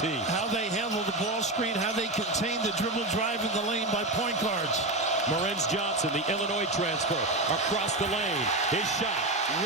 How they handle the ball screen, how they contain the dribble drive in the lane by point guards. Morenz Johnson, the Illinois transfer, across the lane. His shot,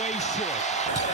way short.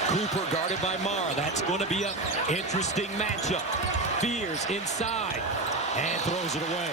Cooper guarded by Mara. That's going to be an interesting matchup. Fears inside and throws it away.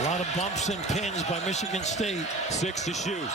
A lot of bumps and pins by Michigan State. 6 to shoot.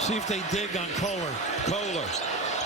See if they dig on Kohler. Kohler,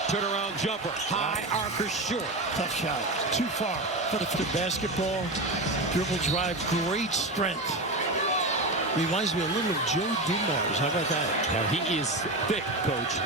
turnaround jumper, high archer short. Tough shot, too far. For the basketball, dribble drive, great strength. Reminds me a little of Joe Dumars. How about that? Now he is thick, Coach.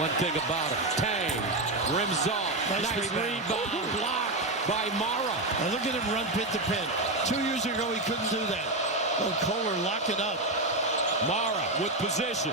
One thing about him, Tang, rims off. Nice rebound, blocked by Mara. Now look at him run pin to pin. 2 years ago, he couldn't do that. Oh, Kohler locking up. Mara with position.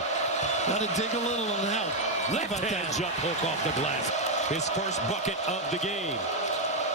Got to dig a little and help. Left-hand jump hook off the glass. His first bucket of the game.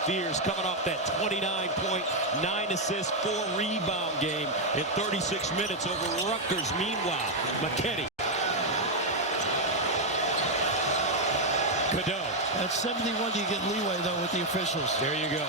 Fears coming off that 29-point, 9-assist, 4-rebound game in 36 minutes over Rutgers. Meanwhile, McKinney. Cadeau. At 71, you get leeway, though, with the officials. There you go.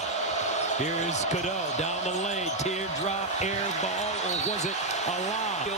Here's Cadeau down the lane. Teardrop, air ball, or was it a lob?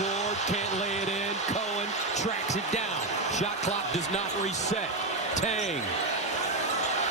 Ward can't lay it in. Cohen tracks it down. Shot clock does not reset. Tang.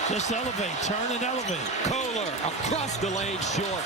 Just elevate, turn and elevate. Kohler across the lane short.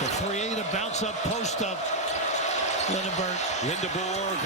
The 3-8, a bounce up, post up. Lindeborg,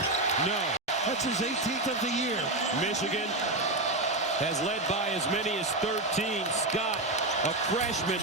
no. That's his 18th of the year. Michigan has led by as many as 13. Scott, a freshman.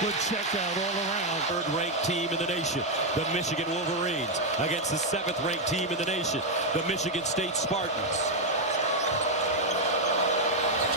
Good check out all around. Third-ranked team in the nation, the Michigan Wolverines, against the 7th-ranked team in the nation, the Michigan State Spartans.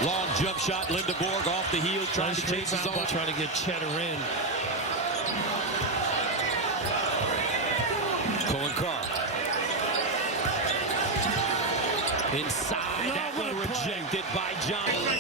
Long jump shot, Lindeborg off the heel, trying to chase his own. Trying to get Cheddar in. Cohen Carr. Inside, that one rejected by Johnson.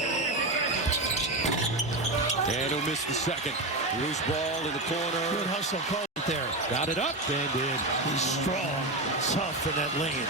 And he'll miss the second. Loose ball in the corner. Good hustle call there. Got it up and in. He's strong, tough in that lane.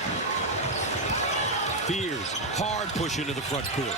Fears, hard push into the front court.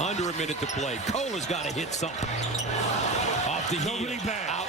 Under a minute to play. Kohler's got to hit something. Off the heel. Out.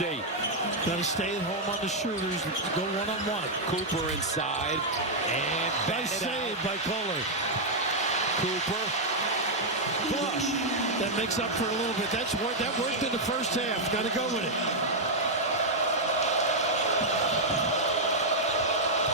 Got to stay at home on the shooters. Go one-on-one. Cooper inside. And nice save by Kohler. Cooper. Flush. That makes up for a little bit. That worked in the first half. Got to go with it.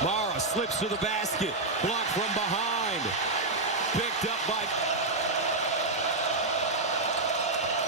Mara slips to the basket. Blocked from behind. Picked up by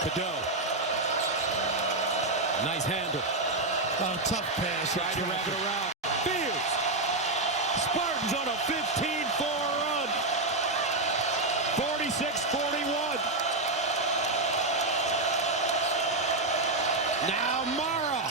Cadeau. Nice handle. Tough pass. Trying to wrap it around. Fields. Spartans on a 15-4 run. 46-41. Now Mara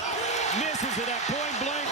misses it at point blank.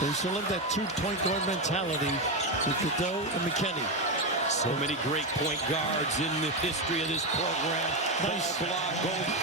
They still have that two-point guard mentality with Cadeau and McKinney. So many great point guards in the history of this program. Nice block.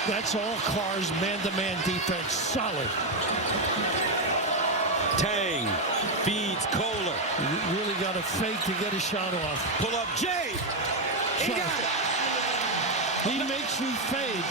That's all Carr's man-to-man defense. Solid. Tang feeds Kohler. You really got to fake to get a shot off. Pull up Jay. He got it. He makes you fade.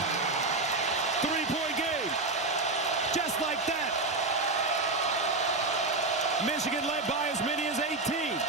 3-point game. Just like that. Michigan led by as many as 18.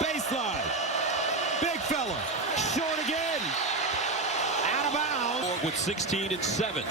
Baseline. Big fella. Short again. Out of bounds. With 16 and 7.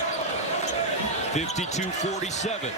52-47.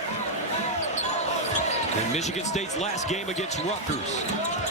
In Michigan State's last game against Rutgers,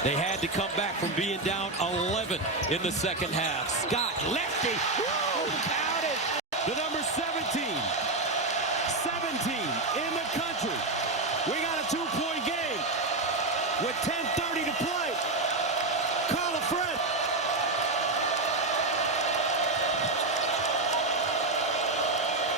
they had to come back from being down 11 in the second half. Scott, lefty. Woo! Counted. The number 17. 17 in the country. We got a 2-point game with 10:30 to play. Call a friend.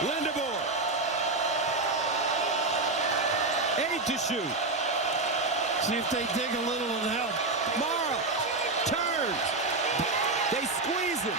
Lindeborg. 8 to shoot. See if they dig a little and help. Mara turns. They squeeze it.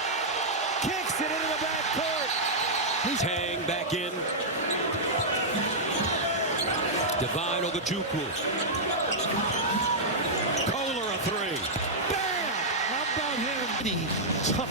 Kicks it into the backcourt. Tang back in. Divine Ogachukwu.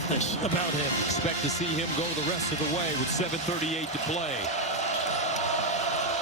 toughness about him. Expect to see him go the rest of the way with 7:38 to play.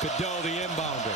Cadeau, the inbounder.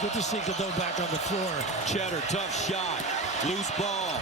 Good to see Cadeau back on the floor. Cheddar, tough shot. Loose ball.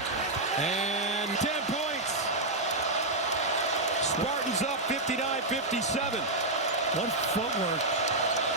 And 10 points. Spartans up 59-57. What footwork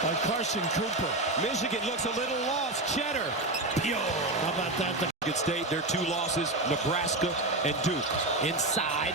by Carson Cooper. Michigan looks a little lost. Cheddar. How about that? Michigan State, their 2 losses, Nebraska and Duke. Inside.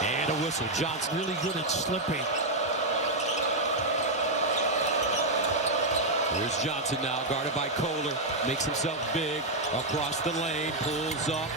And a whistle. Johnson Really good at slipping. Here's Johnson now, guarded by Kohler. Makes himself big. Across the lane. Pulls up.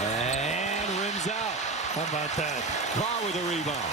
And rims out. How about that? Carr with a rebound.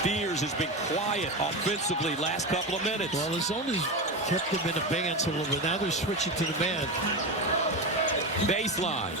Fears has been quiet offensively last couple of minutes. Well, his owners kept him in abeyance a little bit. Now they're switching to the man. Baseline.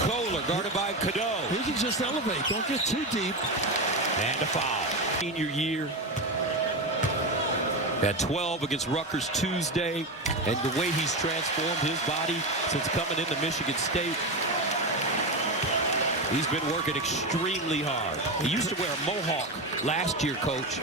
Kohler guarded by Cadeau. He can just elevate. Don't get too deep. And a foul. Senior year. At 12 against Rutgers Tuesday. And the way he's transformed his body since coming into Michigan State. He's been working extremely hard. He used to wear a mohawk last year, Coach.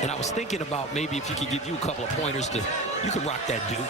And I was thinking about maybe if he could give you a couple of pointers to, you could rock that dude.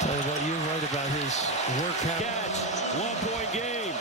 Tell you what, you're right about his work habit. Catch, 1-point game.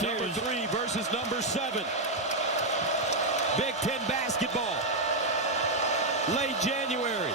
Number 3 versus number 7. Big Ten basketball. Late January.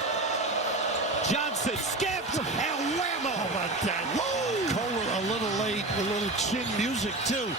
Johnson skips and whammo. How about that? Woo! Kohler a little late, a little chin music too.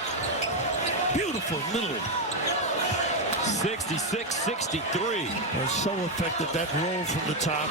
Beautiful middle. 66-63. They're so effective, that roll from the top.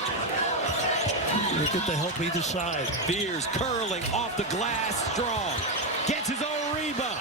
They get the help either side. Fears curling off the glass, strong. Gets his own rebound.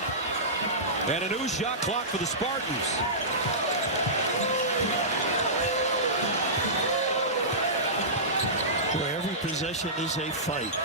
And a new shot clock for the Spartans. Where every possession is a fight.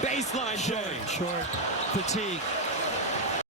Baseline change. Short, fatigue.